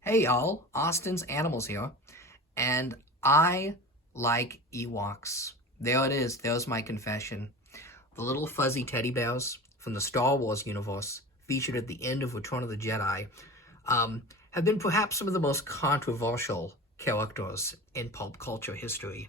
Hey y'all, Austin's Animals here, and I like Ewoks. There it is, there's my confession. The little fuzzy teddy bears from the Star Wars universe, featured at the end of Return of the Jedi, have been perhaps some of the most controversial characters in pulp culture history.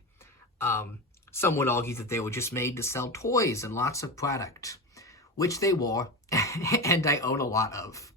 Some would argue that they were just made to sell toys and lots of product, which they were, and I own a lot of.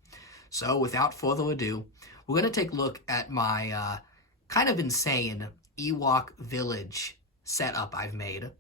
So without further ado, we're going to take a look at my kind of insane Ewok village setup I've made.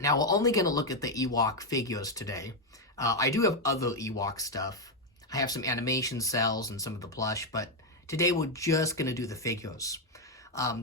Now, we're only going to look at the Ewok figures today. I do have other Ewok stuff. I have some animation cells and some of the plush, but today we're just going to do the figures.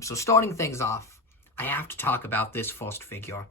So starting things off, I have to talk about this first figure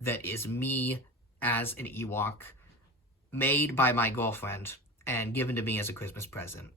that is me as an Ewok, made by my girlfriend and given to me as a Christmas present.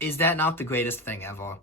Is that not the greatest thing ever?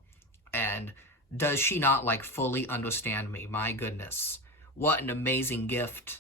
And does she not, fully understand me? My goodness. What an amazing gift.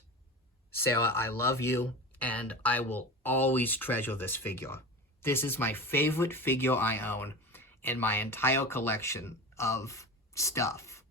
Sarah, I love you, and I will always treasure this figure. This is my favorite figure I own in my entire collection of stuff.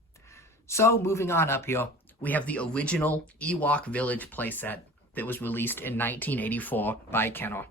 So, moving on up here, we have the original Ewok Village playset that was released in 1984 by Kenner.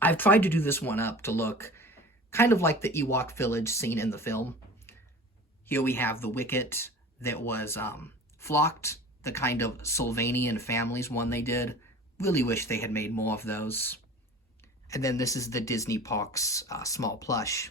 I've tried to do this one up to look kind of like the Ewok village scene in the film. Here we have the Wicket that was flocked, the kind of Sylvanian families one they did. Really wish they had made more of those. And then this is the Disney Parks small plush.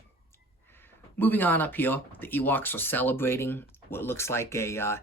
Moving on up here, the Ewoks are celebrating what looks like a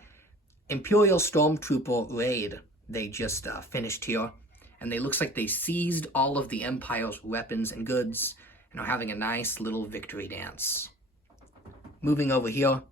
Imperial Stormtrooper raid they just finished here. And they looks like they seized all of the Empire's weapons and goods and are having a nice little victory dance. Moving over here,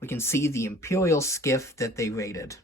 we can see the Imperial skiff that they raided.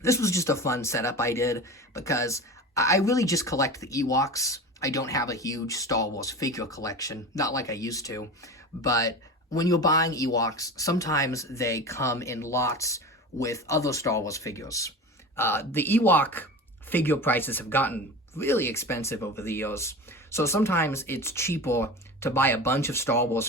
This was just a fun setup I did because I really just collect the Ewoks. I don't have a huge Star Wars figure collection, not like I used to, but when you're buying Ewoks, sometimes they come in lots with other Star Wars figures. The Ewok figure prices have gotten really expensive over the years, so sometimes it's cheaper to buy a bunch of Star Wars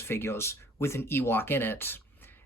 figures with an Ewok in it,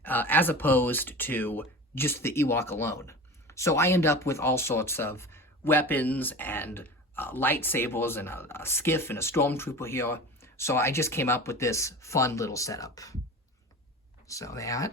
as opposed to just the Ewok alone. So I end up with all sorts of weapons and lightsabers and a skiff and a stormtrooper here, so I just came up with this fun little setup. So that.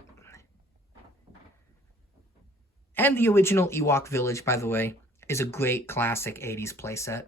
And the original Ewok Village, by the way, is a great classic 80s playset.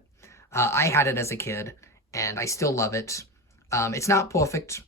I had it as a kid, and I still love it. It's not perfect.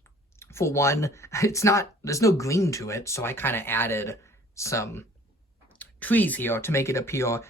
For one, there's no green to it, so I kind of added some trees here to make it appear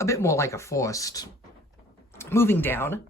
a bit more like a forest. Moving down,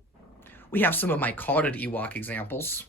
we have some of my carded Ewok examples.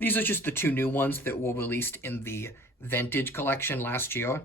These are just the two new ones that were released in the Vintage collection last year.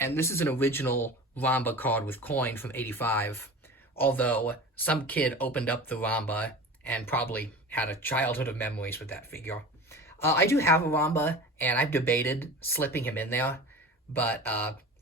And this is an original Ramba card with coin from 85. Although some kid opened up the Ramba and probably had a childhood of memories with that figure. I do have a Ramba, and I've debated slipping him in there. But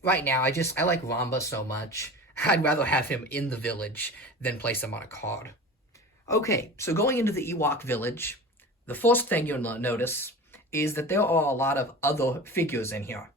right now, I like Ramba so much, I'd rather have him in the village than place him on a card. Okay, so going into the Ewok village, the first thing you'll notice is that there are a lot of other figures in here.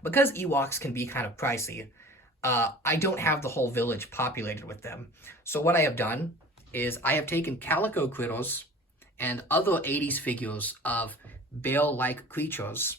Because Ewoks can be kind of pricey, I don't have the whole village populated with them. So what I have done is I have taken calico critters and other 80s figures of bear-like creatures,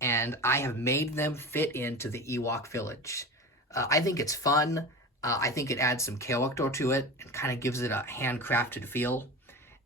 and I have made them fit into the Ewok village. I think it's fun. I think it adds some character to it and kind of gives it a handcrafted feel.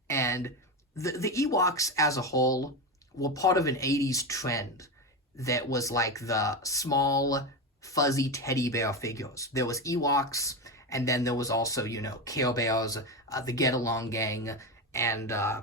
And the Ewoks as a whole were part of an 80s trend that was like the small, fuzzy teddy bear figures. There was Ewoks, and then there was also, Care Bears, the Get Along Gang, and I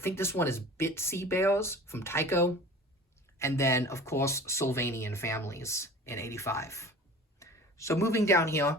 think this one is Bitsy Bears from Tycho, and then, of course, Sylvanian families in 85. So moving down here,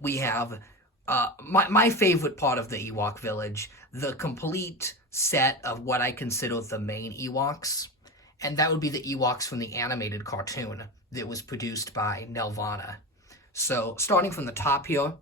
we have my favorite part of the Ewok village, the complete set of what I consider the main Ewoks. And that would be the Ewoks from the animated cartoon that was produced by Nelvana. So, starting from the top here,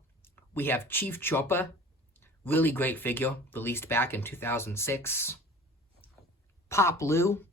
we have Chief Chopper, really great figure, released back in 2006. Pop Lou,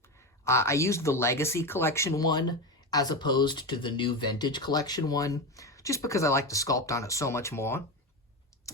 I used the Legacy Collection one as opposed to the new Vintage Collection one, just because I like to sculpt on it so much more.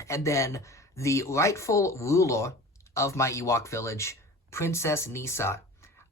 And then the rightful ruler of my Ewok village, Princess Kneesaa.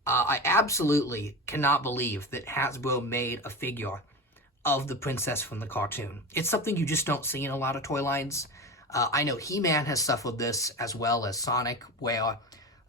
I absolutely cannot believe that Hasbro made a figure of the princess from the cartoon. It's something you just don't see in a lot of toy lines. I know He-Man has suffered this, as well as Sonic, where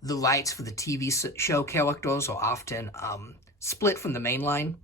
the rights for the TV show characters are often split from the main line.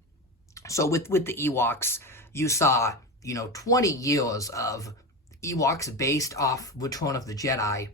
So with the Ewoks, you saw, 20 years of Ewoks based off Return of the Jedi,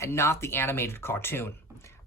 and not the animated cartoon.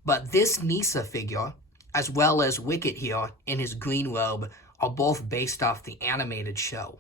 But this Kneesaa figure, as well as Wicket here in his green robe, are both based off the animated show.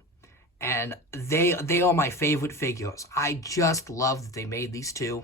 And they are my favorite figures. I just love that they made these two.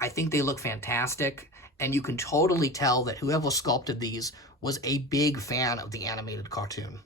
I think they look fantastic, and you can totally tell that whoever sculpted these was a big fan of the animated cartoon.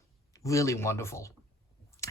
Really wonderful.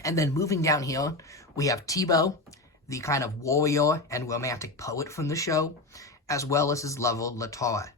And then moving down here, we have Tebow, the kind of warrior and romantic poet from the show, as well as his lover, Latara.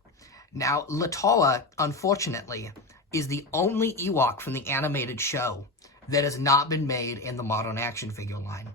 Now, Latara, unfortunately, is the only Ewok from the animated show that has not been made in the modern action figure line.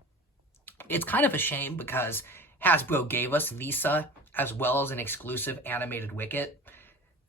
It's kind of a shame because Hasbro gave us Kneesaa as well as an exclusive animated Wicket,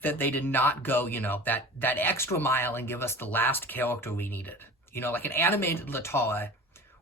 that they did not go, that extra mile and give us the last character we needed. Like an animated Latara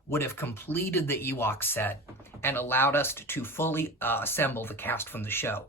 would have completed the Ewok set and allowed us to fully assemble the cast from the show.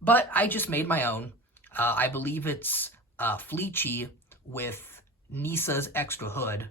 But I just made my own. I believe it's Fleechy with Kneesaa's extra hood,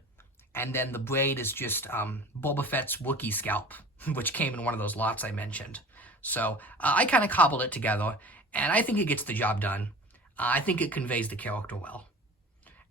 and then the braid is just Boba Fett's Wookiee scalp, which came in one of those lots I mentioned. So I kind of cobbled it together, and I think it gets the job done. I think it conveys the character well.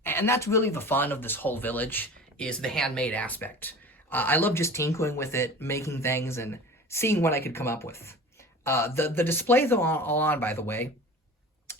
And that's really the fun of this whole village, is the handmade aspect. I love just tinkering with it, making things, and seeing what I could come up with. The displays are all on, by the way.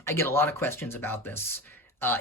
I get a lot of questions about this.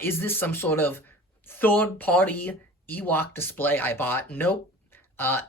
Is this some sort of third-party Ewok display I bought? Nope.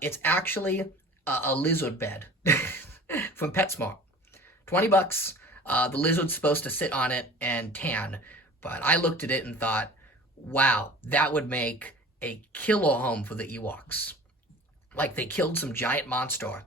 It's actually a lizard bed from PetSmart. $20. The lizard's supposed to sit on it and tan. But I looked at it and thought, wow, that would make a killer home for the Ewoks. Like they killed some giant monster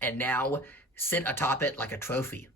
and now sit atop it like a trophy.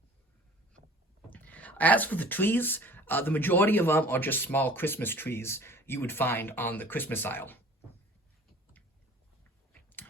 As for the trees, the majority of them are just small Christmas trees you would find on the Christmas aisle.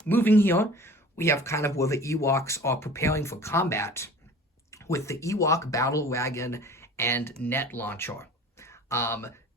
Moving here, we have kind of where the Ewoks are preparing for combat with the Ewok Battle Wagon and Net Launcher.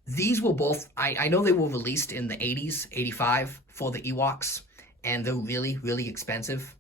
These were both, I know they were released in the 80s, 85 for the Ewoks, and they're really, really expensive.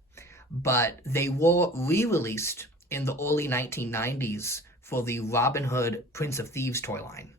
But they were re-released in the early 1990s for the Robin Hood Prince of Thieves toy line.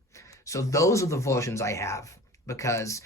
So those are the versions I have, because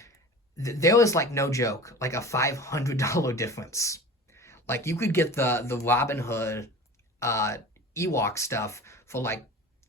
there was, like, no joke, like a $500 difference. Like, you could get the Robin Hood Ewok stuff for like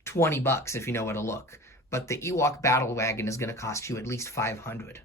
$20 if you know where to look. But the Ewok Battle Wagon is going to cost you at least $500,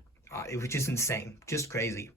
which is insane, just crazy.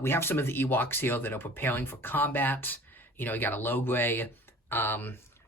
We have some of the Ewoks here that are preparing for combat. You got a Logray.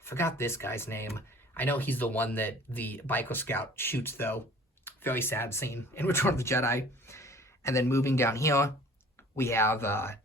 Forgot this guy's name. I know he's the one that the Biker Scout shoots, though. Very sad scene in Return of the Jedi. And then moving down here, we have, I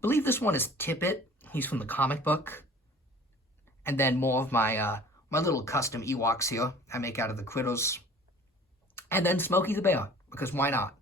believe this one is Tippett. He's from the comic book. And then more of my my little custom Ewoks here I make out of the critters. And then Smokey the Bear, because why not?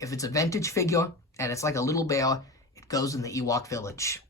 If it's a vintage figure and it's like a little bear, it goes in the Ewok village.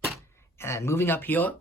And moving up here,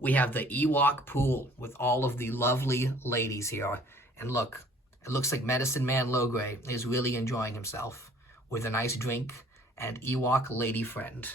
we have the Ewok pool with all of the lovely ladies here. And look, it looks like Medicine Man Logray is really enjoying himself with a nice drink and Ewok lady friend.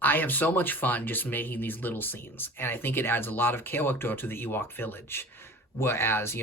I have so much fun just making these little scenes, and I think it adds a lot of character to the Ewok village. Whereas,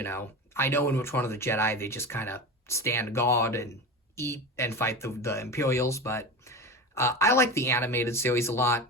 I know in Return of the Jedi, they just kind of stand guard and eat and fight the Imperials, but I like the animated series a lot,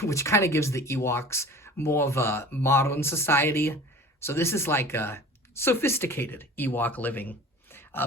which kind of gives the Ewoks more of a modern society. So this is like a sophisticated Ewok living.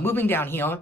Moving down here,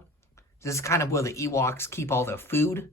this is kind of where the Ewoks keep all their food.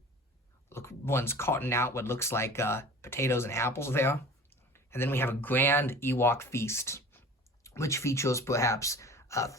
one's carting out what looks like potatoes and apples there. And then we have a grand Ewok feast, which features perhaps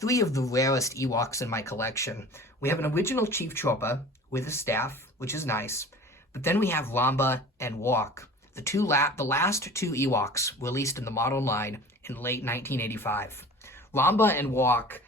3 of the rarest Ewoks in my collection. We have an original Chief Trooper with a staff, which is nice. But then we have Ramba and Ewok, the last 2 Ewoks released in the modern line in late 1985. Ramba and Ewok,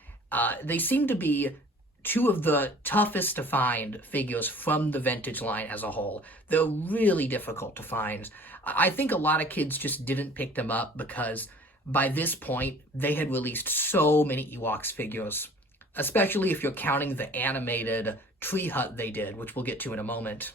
they seem to be 2 of the toughest to find figures from the vintage line as a whole. They're really difficult to find. I think a lot of kids just didn't pick them up because by this point, they had released so many Ewoks figures, especially if you're counting the animated tree hut they did, which we'll get to in a moment.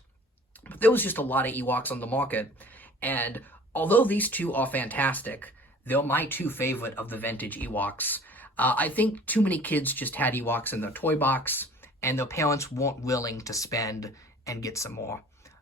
But there was just a lot of Ewoks on the market, and although these 2 are fantastic, they're my 2 favorite of the vintage Ewoks. I think too many kids just had Ewoks in their toy box, and their parents weren't willing to spend and get some more.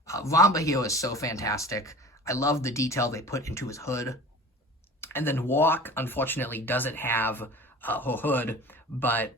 Ramba here is so fantastic. I love the detail they put into his hood. And then Ewok, unfortunately, doesn't have her hood, but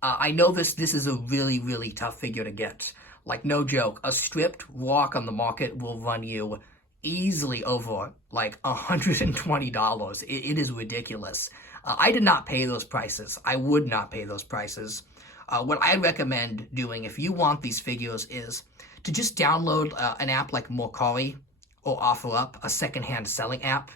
I know this is a really, really tough figure to get. Like, no joke, a stripped Ewok on the market will run you easily over, like, $120. It is ridiculous. I did not pay those prices. I would not pay those prices. What I recommend doing if you want these figures is to just download an app like Mercari or OfferUp, a secondhand selling app,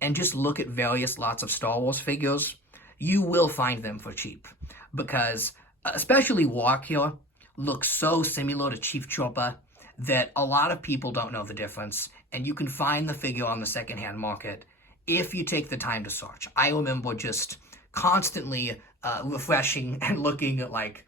and just look at various lots of Star Wars figures. You will find them for cheap because especially Ewok here looks so similar to Chief Trooper that a lot of people don't know the difference, and you can find the figure on the secondhand market if you take the time to search. I remember just constantly refreshing and looking at like,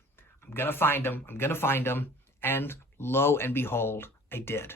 I'm gonna find them, and lo and behold, I did.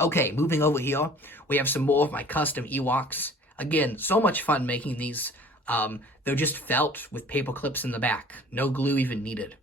Okay, moving over here, we have some more of my custom Ewoks. Again, so much fun making these. They're just felt with paper clips in the back. No glue even needed.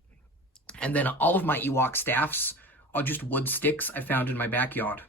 And then all of my Ewok staffs are just wood sticks I found in my backyard.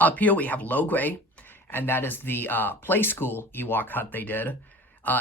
Up here we have Low Gray, and that is the play school Ewok hut they did.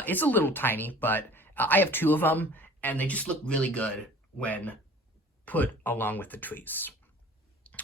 It's a little tiny, but I have 2 of them, and they just look really good when put along with the trees.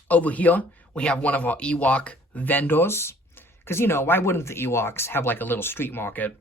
Over here, we have one of our Ewok vendors. Because, you know, why wouldn't the Ewoks have, like, a little street market?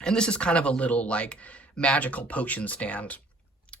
And this is kind of a little, like, magical potion stand.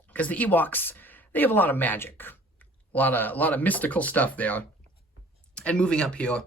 Because the Ewoks, they have a lot of magic. A lot of mystical stuff there. And moving up here,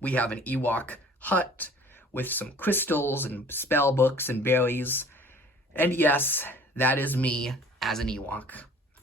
we have an Ewok hut with some crystals and spell books and berries. And yes, that is me as an Ewok.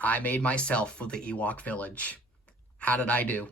I made myself for the Ewok village. How did I do?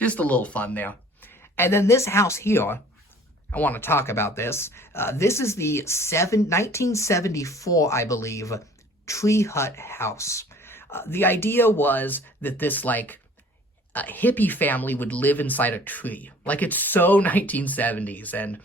Just a little fun there. And then this house here, I want to talk about this. This is the 1974, I believe, tree hut house. The idea was that this, like, hippie family would live inside a tree. Like, it's so 1970s. And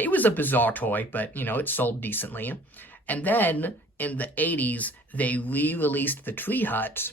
it was a bizarre toy, but, you know, it sold decently. And then, in the 80s, they re-released the tree hut,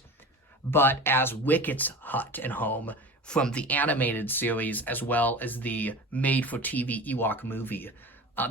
but as Wicket's hut and home from the animated series as well as the made-for-TV Ewok movie.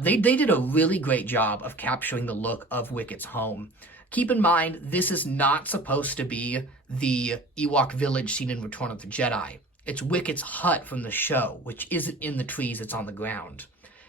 They did a really great job of capturing the look of Wicket's home. Keep in mind, this is not supposed to be the Ewok village seen in Return of the Jedi. It's Wicket's hut from the show, which isn't in the trees, it's on the ground.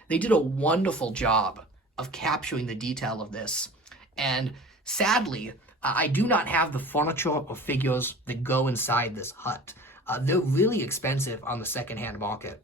They did a wonderful job of capturing the detail of this. And sadly, I do not have the furniture or figures that go inside this hut. They're really expensive on the secondhand market.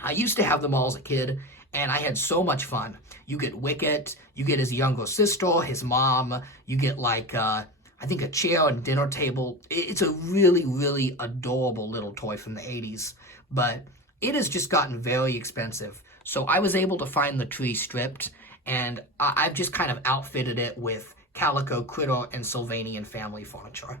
I used to have them all as a kid, and I had so much fun. You get Wicket, you get his younger sister, his mom, you get like, I think a chair and dinner table. It's a really, really adorable little toy from the 80s, but it has just gotten very expensive. So I was able to find the tree stripped, and I've just kind of outfitted it with Calico, Critter, and Sylvanian family furniture.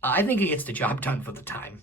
I think it gets the job done for the time.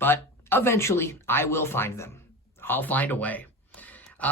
But eventually, I will find them. I'll find a way.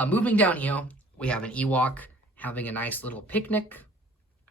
Moving down here, we have an Ewok having a nice little picnic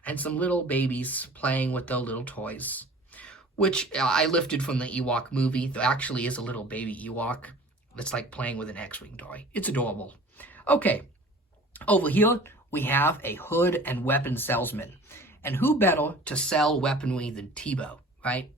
and some little babies playing with their little toys, which I lifted from the Ewok movie. There actually is a little baby Ewok that's like playing with an X-Wing toy. It's adorable. Okay, over here, we have a hood and weapon salesman. And who better to sell weaponry than Tebow, right?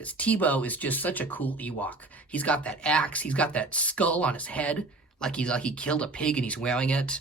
because Tebow is just such a cool Ewok. He's got that axe, he's got that skull on his head, like he killed a pig and he's wearing it.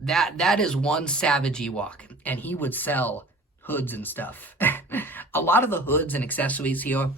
That is one savage Ewok, and he would sell hoods and stuff. A lot of the hoods and accessories here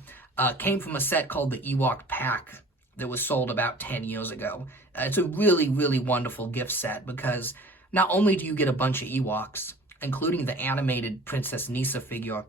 came from a set called the Ewok Pack that was sold about 10 years ago. It's a really, really wonderful gift set because not only do you get a bunch of Ewoks, including the animated Princess Nisa figure,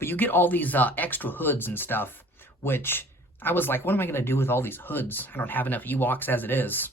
but you get all these extra hoods and stuff, which I was like, what am I going to do with all these hoods? I don't have enough Ewoks as it is.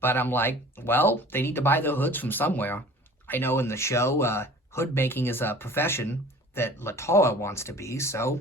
But I'm like, well, they need to buy their hoods from somewhere. I know in the show, hood making is a profession that Latara wants to be, so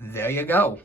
there you go.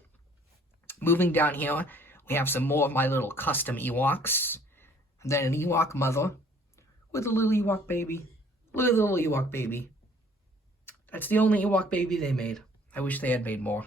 Moving down here, we have some more of my little custom Ewoks. And then an Ewok mother with a little Ewok baby. Look at the little Ewok baby. That's the only Ewok baby they made. I wish they had made more.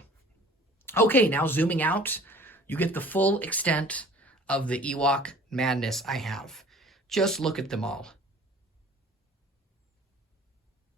Okay, now zooming out, you get the full extent of the Ewok madness I have. Just look at them all.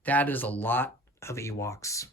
That is a lot of Ewoks.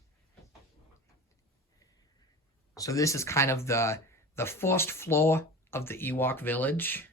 So this is kind of the first floor of the Ewok village.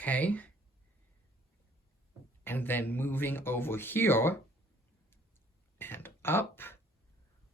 Okay. And then moving over here and up,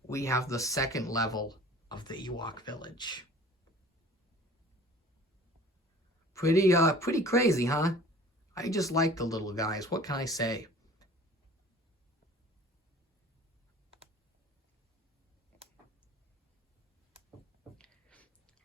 we have the second level of the Ewok village. Pretty crazy, huh? I just like the little guys. What can I say?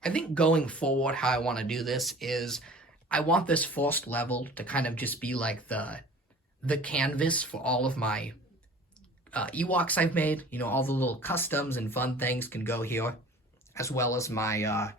I think going forward, how I want to do this is I want this first level to kind of just be like the canvas for all of my Ewoks I've made. You know, all the little customs and fun things can go here, as well as my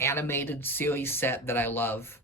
animated series set that I love.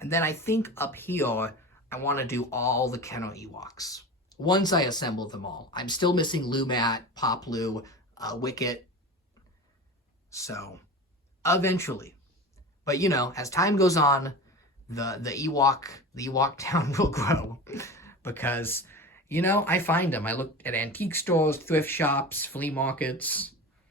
And then I think up here, I want to do all the Kenner Ewoks. Once I assemble them all. I'm still missing Lumat, Poplu, Wicket. So, eventually. But you know, as time goes on, the Ewok town will grow. Because, you know, I find them. I look at antique stores, thrift shops, flea markets,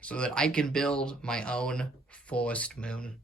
so that I can build my own forest moon.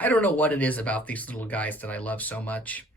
I don't know what it is about these little guys that I love so much.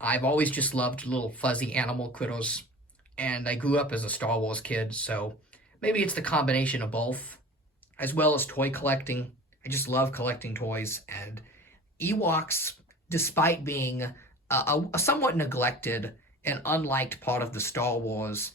I've always just loved little fuzzy animal critters, and I grew up as a Star Wars kid, so maybe it's the combination of both, as well as toy collecting. I just love collecting toys, and Ewoks, despite being a somewhat neglected and unliked part of the Star Wars,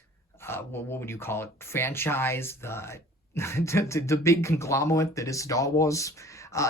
what would you call it, franchise, the big conglomerate that is Star Wars,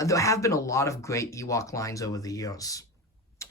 there have been a lot of great Ewok lines over the years.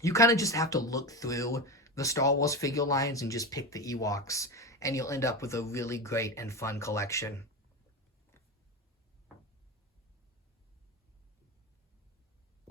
You kind of just have to look through the Star Wars figure lines and just pick the Ewoks, and you'll end up with a really great and fun collection.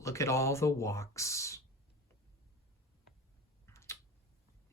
Look at all the walks.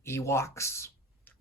Ewoks.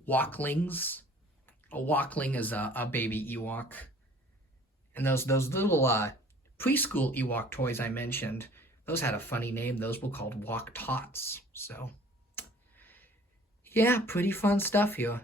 Woklings. A Wokling is a baby Ewok. And those little preschool Ewok toys I mentioned, those had a funny name. Those were called Wok Tots. So, yeah, pretty fun stuff here.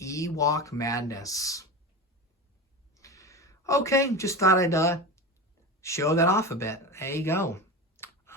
Ewok madness. Okay, just thought I'd show that off a bit. There you go.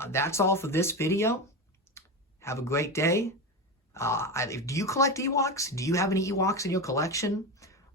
That's all for this video. Have a great day. Do you collect Ewoks? Do you have any Ewoks in your collection?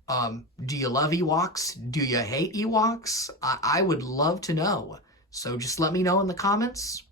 Do you love Ewoks? Do you hate Ewoks? I would love to know. So just let me know in the comments.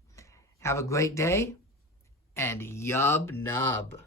Have a great day, and yub nub.